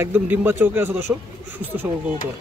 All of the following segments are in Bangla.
একদম ডিম্বা চৌকে আছে দর্শক, সুস্থ সবল কবুতর।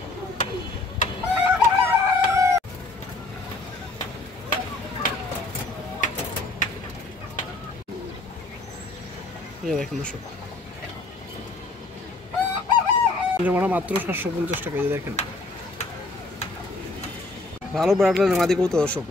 দেখেন দর্শক, মাত্র 750 টাকা। দেখেন ভালো ব্রাডলাইনের মাদি কবুতর দর্শক।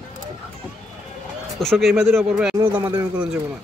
দর্শক এই মাদির অপর এমন দাম আমাদের করেন যাবো না।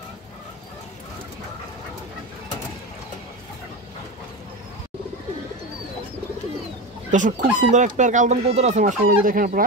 দর্শক খুব সুন্দর এক পেয়ার কালদম কবুতর আছে মাশাআল্লাহ। দেখেন আপনারা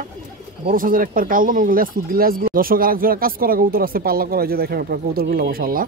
বড় সাইজের এক পেয়ার কালদম এবং গ্লাসগুলো দর্শক আরেক জোড়া কাজ করা কবুতর আছে, পাল্লা করা। যে দেখেন আপনারা কবুতরগুলো মাশাআল্লাহ,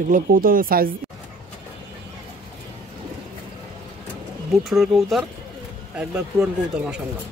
এগুলো কবুতরের সাইজ বুট ঠোঁটের কবুতর, একবার পুরান কবুতর মাশাআল্লাহ।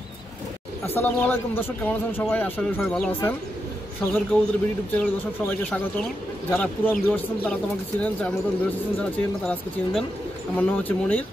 আসসালামু আলাইকুম দর্শক, কেমন আছেন সবাই? আশা করি সবাই ভালো আছেন। শখের কবুতর ইউটিউব চ্যানেল দর্শক সবাইকে স্বাগতম। যারা পুরান ভিউয়ার্স আছেন তারা তোমাকে চিনেন, যারা নতুন ভিউয়ার্স আছেন যারা চিনেন না তারা আজকে চিনবেন। আমার নাম হচ্ছে মনির,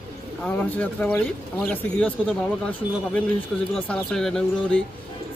আমার হচ্ছে যাত্রাবাড়ি। আমার কাছে গৃহস্থ কবুতর ভালো কালেকশনগুলো পাবেন, বিশেষ করে যেগুলো সারাসারি নেউরি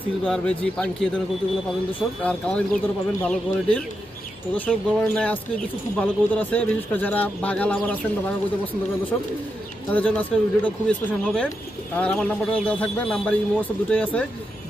সিলভার বেজি পাঙ্কি এ ধরনের কবুতরগুলো পাবেন দর্শক। আর কালারিং কবুতর পাবেন ভালো কোয়ালিটির। তো দর্শক বরাবর নয় আজকে কিছু খুব ভালো কবুতর আছে, বিশেষ করে যারা বাঘা লাভার আছেন বা বাঘা কবুতর পছন্দ করেন দর্শক, তাদের জন্য আজকের ভিডিওটা খুবই স্পেশাল হবে। আর আমার নাম্বারটা দেওয়া থাকবে, নাম্বার ইমো হোয়াটসঅ্যাপ দুটোই আছে।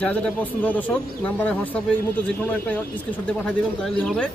যা যেটা পছন্দ হয় দর্শক নাম্বারে হোয়াটসঅ্যাপে ইমোতে যে কোনো একটা স্ক্রিনশট দিয়ে পাঠিয়ে দেবেন, তাহলেই হবে।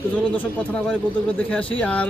তো চলুন দর্শক কথা না বলে কবুতরগুলো দেখে আসি। আর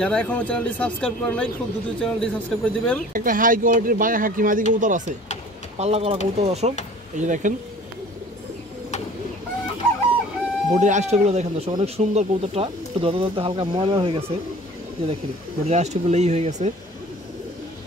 যারা এখনও চ্যানেলটি সাবস্ক্রাইব করেন নাই, খুব দ্রুত চ্যানেলটি সাবস্ক্রাইব করে দিবেন। একটা হাই কোয়ালিটির বাঘা হাকি মাদি কবুতর আছে, পাল্লা করা কবুতর দর্শক। এই যে দেখেন বডির আষ্টগুলো দেখেন দর্শক, অনেক সুন্দর কবুতরটা। একটু ধরতে ধরতে হালকা ময়লা হয়ে গেছে। যে দেখেন বডির আষ্টগুলো এই হয়ে গেছে,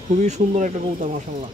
খুবই সুন্দর একটা কবুতর মাশাআল্লাহ,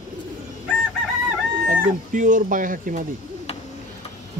একদম পিওর বাঘা খাকি মাদি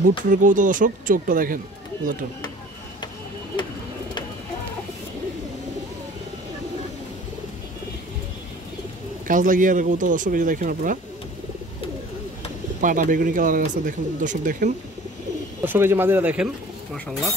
বুটফুটের কবুতর দর্শক। চোখটা দেখেন কবুতরটার, কাজ লাগিয়ে আর কবুতর দর্শক। এই যে দেখেন আপনারা পাটা বেগুনি কালার আছে দেখেন দর্শক। দেখেন দর্শক এই যে মাদিরা দেখেন মাশাআল্লাহ,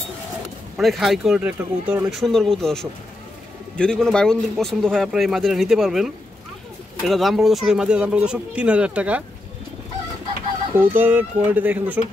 অনেক হাই কোয়ালিটির একটা কবুতর, অনেক সুন্দর কবুতর দর্শক। যদি কোনো ভাই বন্ধুর পছন্দ হয় আপনারা এই মাদিরা নিতে পারবেন। এটা দাম পড়বে দর্শক, এই মাদিরার দাম পড়বে দর্শক 3000 টাকা। কবুতরের কোয়ালিটি দেখেন দর্শক,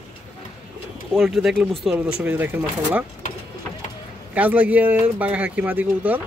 কোয়ালিটি দেখলে বুঝতে পারবেন দর্শক। এই যে দেখেন মাশাআল্লাহ, কাজ লাগিয়ে বাঘা হাকি মাদি কবুতর,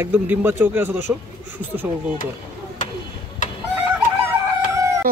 একদম ডিম্বা চৌকে আছে দর্শক, সুস্থ সবল কবুতর।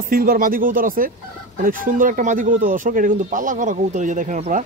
সিলভার মাদি কবুতর আছে, অনেক সুন্দর একটা মাদি কবুতর দর্শক। এটা কিন্তু পাল্লা করা কবুতর। এই যে দেখেন আপনারা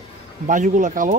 বাজুগুলা কালো,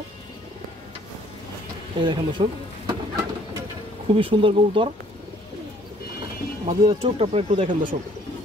এই দেখেন দর্শক খুবই সুন্দর কবুতর। মাদির চোখটা আপনারা একটু দেখেন দর্শক,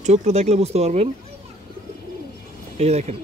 চোখটা দেখলে বুঝতে পারবেন। এই যে দেখেন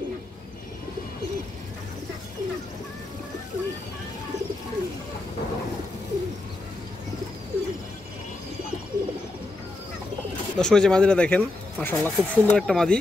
দর্শক যে মাদিরা দেখেন মাশাআল্লাহ, খুব সুন্দর একটা মাদি।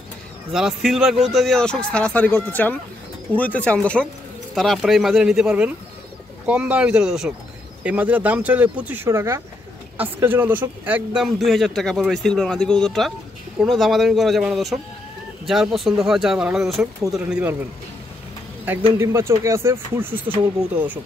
যারা সিলভার কবুতর দিয়ে দর্শক সারাসারি করতে চান, উড়াইতে চান দর্শক, তারা আপনারা এই মাদিরা নিতে পারবেন কম দামের ভিতরে দর্শক। এই মাদিরার দাম চাইলে 2500 টাকা। আজকের জন্য দর্শক একদম 2000 টাকা পড়বে এই সিলভার মাদি কবুতরটা। কোনো দামাদামি করা যাবে না দর্শক, যার পছন্দ হয় যার ভালো লাগে দর্শক কবুতরটা নিতে পারবেন। একদম ডিম্বা চোখে আছে, ফুল সুস্থ সবল কবুতর দর্শক।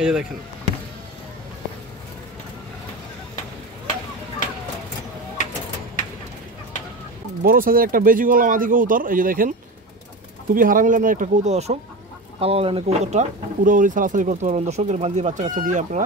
এই যে দেখেন বড় সাইজের একটা বেজি গলা মাদি কবুতর। এই যে দেখেন খুবই হারামি লাইনের একটা কবুতর দর্শক, পালা লাইনের কবুতরটা উড়াউড়ি ছাড়াছাড়ি করতে পারবেন দর্শক। এর মাঝে বাচ্চা কাচ্চা দিয়ে আপনারা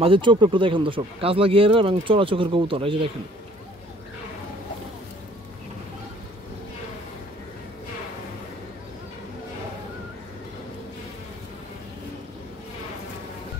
মাঝের চোখ একটু দেখেন দর্শক, কাজ লাগিয়ে এবং চড়া চোখের কবুতর। এই যে দেখেন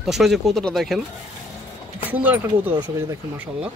দর্শক যে কবুতরটা দেখেন খুব সুন্দর একটা কবুতর দর্শক। এই যে দেখেন মাশাআল্লাহ,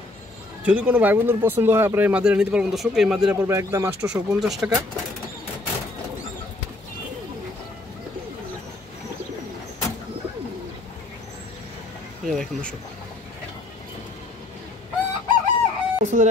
যদি কোনো ভাই বন্ধুর পছন্দ হয় আপনারা এই মাদিরা নিতে পারবেন দর্শক। এই মাদিরা পড়বে একদম 850 টাকা। দেখেন দর্শক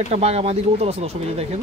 একটা বাঘা মাদি কবুতর আছে দর্শক। এই যে দেখেন,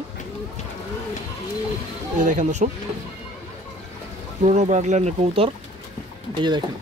এই দেখেন দর্শক পুরোনো ব্রাডলাইনের কবুতর। এই যে দেখেন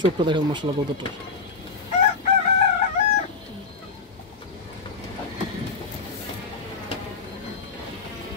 চোখটা দেখেন মাশাআল্লাহ কবুতরটা।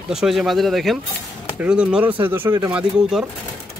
দর্শক যে মাদিরা দেখেন এটা কিন্তু নরম সাইজ দর্শক, এটা মাদি কবুতর,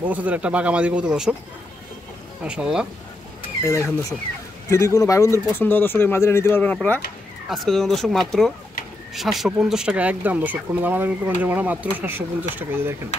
বড় সাইজের একটা বাঘা মাদি কবুতর দর্শক মাশাআল্লাহ। এই দেখেন দর্শক যদি কোনো ভাই বন্ধুর পছন্দ হয় দর্শক এই মাদিরা নিতে পারবেন আপনারা। আজকের জন্য দর্শক মাত্র 750 টাকা একদম দর্শক, কোনো দামাদামি করবেন না, মাত্র 750 টাকা। এই দেখেন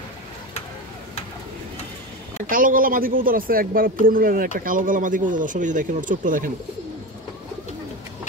কালো গলা মাদি কবুতর আছে, একবার পুরনো লাইনের একটা কালো গলা মাদি কবুতর দর্শক। এই যে দেখেন ওর চোখটা দেখেন,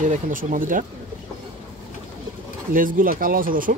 এই দেখেন দর্শক মাদিটা, লেজগুলা কালো আছে দর্শক।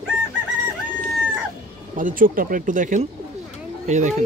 মাদির চোখটা আপনারা একটু দেখেন, এই দেখেন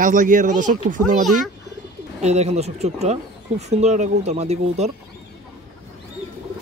কাজ লাগিয়ে দর্শক, খুব সুন্দর মাদি। এই দেখেন দর্শক চোখটা, খুব সুন্দর একটা কবুতর, মাদি কবুতর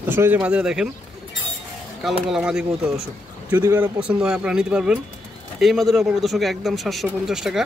দর্শক। এই যে মাদিরা দেখেন, কালো কালো মাদি কবুতর দর্শক। যদি কারো পছন্দ হয় আপনারা নিতে পারবেন। এই মাদির অপর দর্শক একদম 750 টাকা।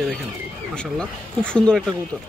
এই দেখেন মাশাআল্লাহ, খুব সুন্দর একটা কবুতর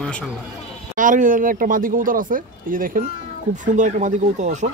মাশাআল্লাহ। আর একটা মাদি কবুতর আছে, এই যে দেখেন খুব সুন্দর একটা মাদি কবুতর দর্শক।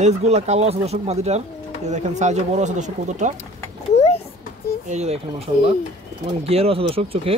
লেজগুলা কালো আছে দর্শক মাদিটার। এই দেখেন সাইজও বড় আছে দর্শক কবুতরটা। এই যে দেখেন মাশাআল্লাহ, এবং গিয়ারও আছে দর্শক চোখে।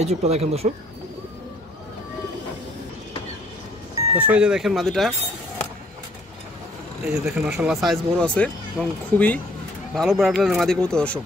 এই চোখটা দেখেন দর্শক। দর্শক এই যে দেখেন মাদিটা, এই যে দেখেন মাশাআল্লাহ সাইজ বড় আছে এবং খুবই ভালো ব্রাডলাইনের মাদি কবুতর দর্শক।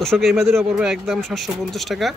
দর্শক এই মাদির পড়বে একদম 750 টাকা।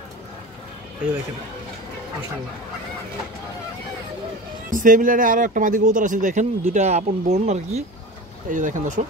এই যে দেখেন মাশাআল্লাহ। সেম লাইনে আরো একটা মাদি কবুতর আছে, দেখেন দুইটা আপন বোন আর কি। এই যে দেখেন দর্শক,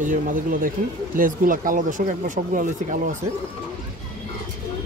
এই যে মাদিগুলো দেখেন, লেজগুলো কালো দর্শক, একবার সবগুলো লেজে কালো আছে।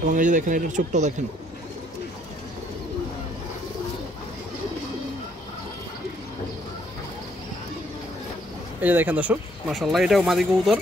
এবং এই যে দেখেন এটার চোখটা দেখেন। এই যে দেখেন দর্শক মাশাআল্লাহ, এটাও মাদি কবুতর।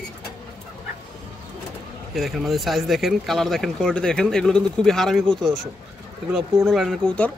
এই দেখেন মাদির সাইজ দেখেন, কালার দেখেন, কোয়ালিটি দেখেন। এগুলো কিন্তু খুবই হারামি কবুতর দর্শক, এগুলো পুরোনো লাইনের কবুতর,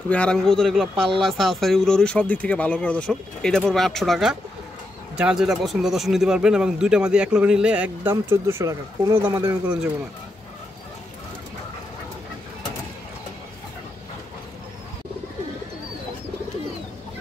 খুবই হারামি কবুতর। এগুলো পাল্লা সাসারি উড়ি সব দিক থেকে ভালো করে দর্শক। এটা পড়বে 800 টাকা। যার যেটা পছন্দ দর্শক নিতে পারবেন। এবং দুইটা মাদি এক লগে নিলে একদম 1400 টাকা, কোনো দাম দামি করে যাবো না।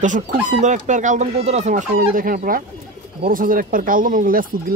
দর্শক খুব সুন্দর এক পেয়ার কালদম কবুতর আছে মাশাআল্লাহ। যে দেখেন আপনারা বড় সাইজের এক পেয়ার কালদম, এবং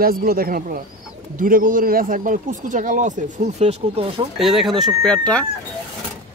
লেজগুলো দেখেন আপনারা, দুইটা কবুতরের লেজ একবার কুচকুচা কালো আছে, ফুল ফ্রেশ কবুতর দর্শক। এই যে দেখেন দর্শক পেয়ারটা,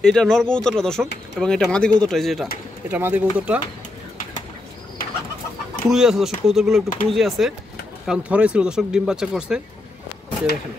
এটা নর কবুতরটা দর্শক, এবং এটা মাদি কবুতরটা। এই যে এটা মাদি কবুতরটা ক্রুজি আছে দর্শক, কবুতরগুলো একটু ক্রুজি আছে, কারণ থরাই ছিল দর্শক, ডিম বাচ্চা করছে। এই দেখেন,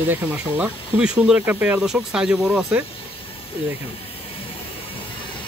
এই দেখেন মাশাআল্লাহ, খুবই সুন্দর একটা পেয়ার দর্শক, সাইজও বড় আছে। এই দেখেন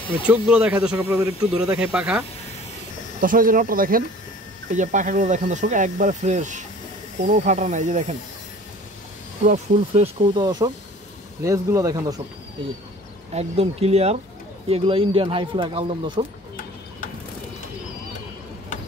আমি চোখগুলো দেখাই দর্শক, আপনাদের একটু দূরে দেখাই পাখা দর্শক। যে নটটা দেখেন, এই যে পাখাগুলো দেখেন দর্শক, একবার ফ্রেশ, কোনো ফাটা নাই। যে দেখেন পুরো ফুল ফ্রেশ কবুতর দর্শক। লেজগুলো দেখেন দর্শক, এই যে একদম ক্লিয়ার। এগুলো ইন্ডিয়ান হাই ফ্ল্যাগ কালদম দর্শক।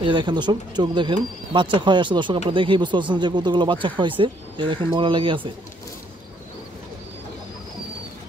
এই যে দেখেন দর্শক চোখ দেখেন, বাচ্চা খাওয়াই আসছে দর্শক, আপনারা দেখেই বুঝতে পারছেন যে কতগুলো বাচ্চা খাওয়াইছে। এই দেখেন ময়লা লেগে আছে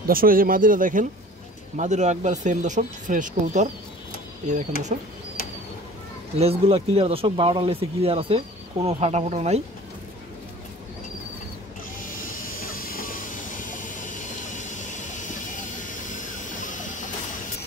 দর্শক। এই যে মাদিরা দেখেন, মাদিরও একবার সেম দর্শক, ফ্রেশ কবুতর। এই দেখেন দর্শক লেজগুলো ক্লিয়ার দর্শক, 12টা লেজে ক্লিয়ার আছে, কোনো ফাটা ফোটা নাই।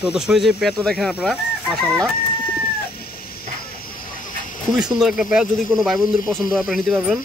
তো দর্শক যে পেয়ারটা দেখেন আপনারা মাশাআল্লাহ, খুবই সুন্দর একটা পেয়ার। যদি কোনো ভাই বন্ধুর পছন্দ হয় আপনারা নিতে পারবেন।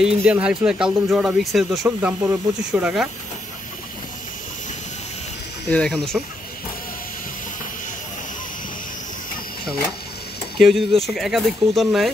এই ইন্ডিয়ান হাই ফ্ল্যাগ কালদম জোড়াটা বিগ সাইজ দর্শক, দাম পড়বে 2500 টাকা। এই দেখেন দর্শক মাশাআল্লাহ। কেউ যদি দর্শক একাধিক কবুতর নেয়,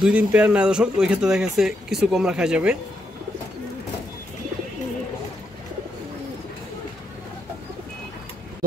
2-3 পেয়ার নেয় দর্শক, ওই ক্ষেত্রে দেখা যাচ্ছে কিছু কম রাখা যাবে।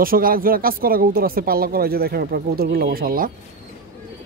দর্শক আরেক জোড়া কাজ করা কবুতর আছে, পাল্লা করা। যে দেখেন আপনার কবুতরগুলো মাশাআল্লাহ,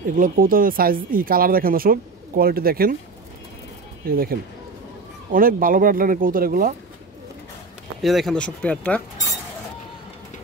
এগুলো কবুতরের সাইজ কালার দেখেন দর্শক, কোয়ালিটি দেখেন। এই দেখেন অনেক ভালো ব্রাডলাইনের কবুতর এগুলা। এই দেখেন দর্শক পেয়ারটা,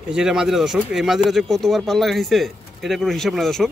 এই যে এটা মাদিরা দর্শক। এই মাদিরা যে কতবার পাল্লা খাইছে এটা কোনো হিসাব নাই দর্শক,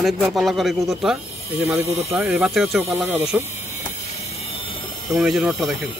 অনেকবার পাল্লা করে এই কবুতরটা। এই যে মাদি কবুতরটা, এই বাচ্চা কাচ্চাও পাল্লা করা দর্শক। এবং এই যে নটটা দেখেন,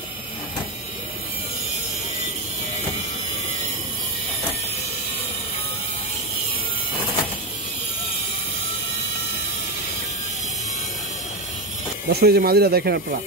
দর্শক। এই যে মাদিরা দেখেন আপনারা,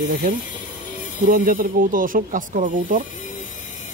এই দেখেন পুরান জাতের কবুতর দর্শক, কাজ করা কবুতর,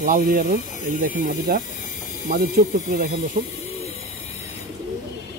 লাল রিয়ারের। এই যে দেখেন মাদিটা, মাদির চোখ টোক করে দেখেন দর্শক।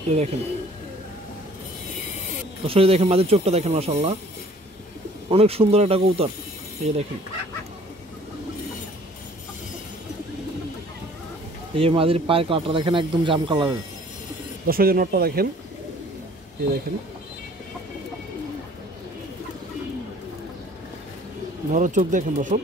এই দেখেন দর্শক, এই দেখেন মাদির চোখটা দেখেন মাশাআল্লাহ, অনেক সুন্দর একটা কবুতর। এই দেখেন, এই যে মাদির পায়ের কালারটা দেখেন, একদম জাম কালারের দর্শক। এই যে নটটা দেখেন, এই দেখেন নরের চোখ দেখেন দর্শক।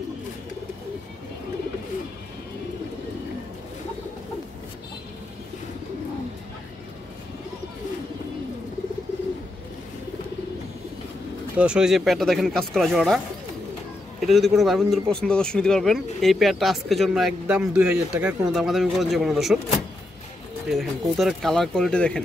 তো দর্শক যে পেয়ারটা দেখেন কাজ করা জোড়া, এটা যদি কোনো ভাই বন্ধুর পছন্দ দর্শক নিতে পারবেন। এই পেয়ারটা আজকের জন্য একদম 2000 টাকা, কোনো দামাদামি করেন যে কোনো দর্শক। এই দেখেন কবুতরের কালার কোয়ালিটি দেখেন।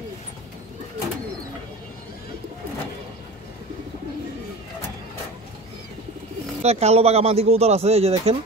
কালো বাগা মাদি কবুতর আছে, এই যে দেখেন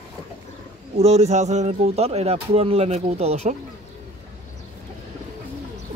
উড়াউড়ি সারা লাইনের কবুতর, এটা পুরান লাইনের কবুতর দর্শক।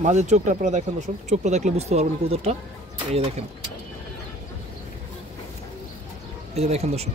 মাঝের চোখটা আপনারা দেখেন দর্শক, চোখটা দেখলে বুঝতে পারবেন কবুতরটা। এই যে দেখেন, এই যে দেখেন দর্শক,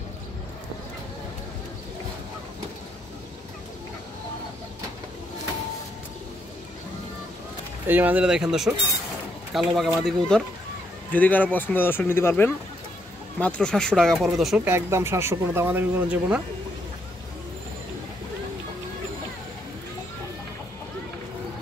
এই যে মাদিটা দেখেন দর্শক, কালো বাগা মাদি কবুতর। যদি কারো পছন্দ দর্শক নিতে পারবেন, মাত্র 700 টাকা পড়বে দর্শক, একদম 700, কোনো দামাদামি করা যাবে না।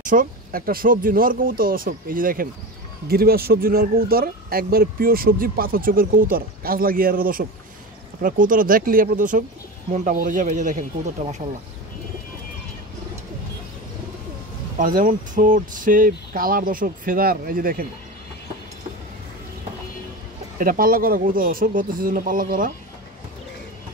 দর্শক একটা সবজি নোয়ার কবুতর দর্শক, এই যে দেখেন গিরিবাস সবজি নোয়ার কবুতর, একবার পিওর সবজি পাথর চোখের কবুতর, কাজ লাগিয়ে আর দর্শক। আপনার কবুতরটা দেখলে আপনার দর্শক মনটা ভরে যাবে। এই যে দেখেন কবুতরটা মাশাআল্লাহ, আর যেমন ঠোঁট শেপ কালার দর্শক, ফেদার, এই যে দেখেন। এটা পাল্লা করা কবুতর দর্শক, গত সিজনে পাল্লা করা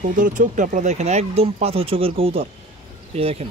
কবুতরের চোখটা আপনারা দেখেন, একদম পাথর চোখের কবুতর। এই দেখেন,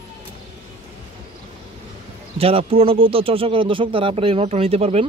যারা পুরনো কবুতর চর্চা করেন দর্শক, তারা আপনারা এই নটটা নিতে পারবেন।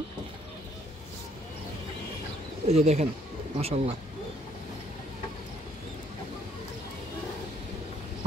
এই যে দেখেন মাশাআল্লাহ,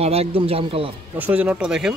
আর একদম জাম কালার দর্শক। যে নটটা দেখেন,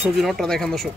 সবজি নটটা দেখেন দর্শক,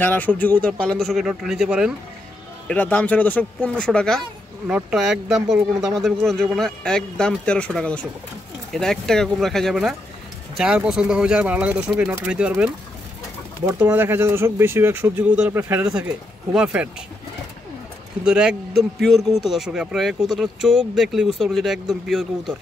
যারা সবজি কবুতর পালেন দর্শক এই নটটা নিতে পারেন। এটা দাম ছিল দর্শক 1500 টাকা, নটটা একদম পড়বে, কোনো দামাদামি করেন যাবে না, একদম 1300 টাকা দর্শক। এটা 1 টাকা কম রাখা যাবে না। যার পছন্দ হবে, যার ভালো লাগে দর্শক এই নটটা নিতে পারবেন। বর্তমানে দেখা যায় দর্শক বেশিরভাগ সবজি কবুতর আপনার ফ্যাটে থাকে, হুমা ফ্যাট, কিন্তু এটা একদম পিওর কবুতর দর্শক। আপনার এই কবুতরটা চোখ দেখলেই বুঝতে পারবেন যেটা একদম পিওর কবুতর।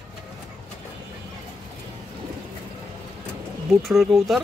বুটফোরের কবুতর,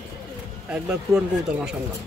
একবার পুরান কবুতর মাশাআল্লাহ।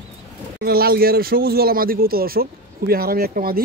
লাল গিয়ারের সবুজ গলা মাদি কবুতর দর্শক, খুবই হারামি একটা মাদি,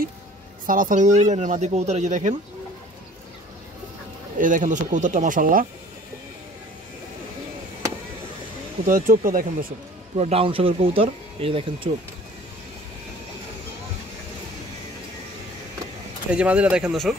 সারাসারি লাইনের মাদি কবুতর। এই যে দেখেন, এই দেখেন দর্শক কবুতরটা মাশাআল্লাহ। কবুতরের চোখটা দেখেন দর্শক, পুরো ডাউন শেপের কবুতর। এই যে দেখেন চোখ, এই যে মাদিটা দেখেন দর্শক,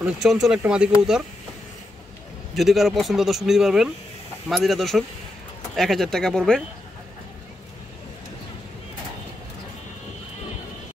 অনেক চঞ্চল একটা মাদি কবুতর। যদি কারো পছন্দ দর্শক নিতে পারবেন। মাদিটা দর্শক 1000 টাকা পড়বে।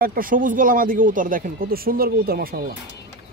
একটা সবুজ গলা মাদি কবুতর দেখেন, কত সুন্দর কবুতর মাশাআল্লাহ।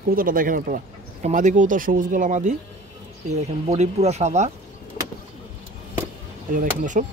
কবুতরটা দেখেন আপনারা, একটা মাদি কবুতর, সবুজ গলা মাদি। এই দেখেন বডি পুরো সাদা, এই দেখেন দর্শক,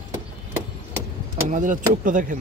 আর মাদিটার চোখটা দেখেন।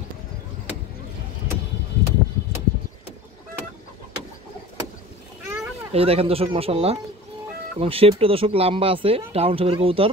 এই দেখেন দর্শক মাশাআল্লাহ, এবং শেপটা দর্শক লম্বা আছে, ডাউন শেপের কবুতর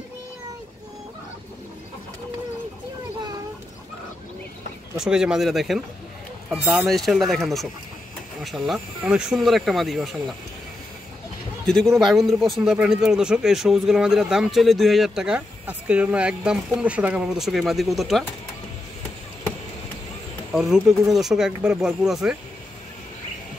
দর্শক। এই যে মাদিটা দেখেন, আর দাঁড়ানোর স্টাইলটা দেখেন দর্শক মাশাআল্লাহ, অনেক সুন্দর একটা মাদি মাশাআল্লাহ। যদি কোনো ভাই বন্ধুর পছন্দ আপনারা নিতে পারেন দর্শক। এই সবুজগুলো মাদিটার দাম চাইলে 2000 টাকা, আজকের জন্য একদম 1500 টাকা পাবো দর্শক এই মাদি কবুতরটা। আর রূপে গুণ দর্শক একবারে ভরপুর আছে।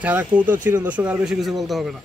যারা কবুতর ছিলেন দর্শক, আর বেশি কিছু বলতে হবে না।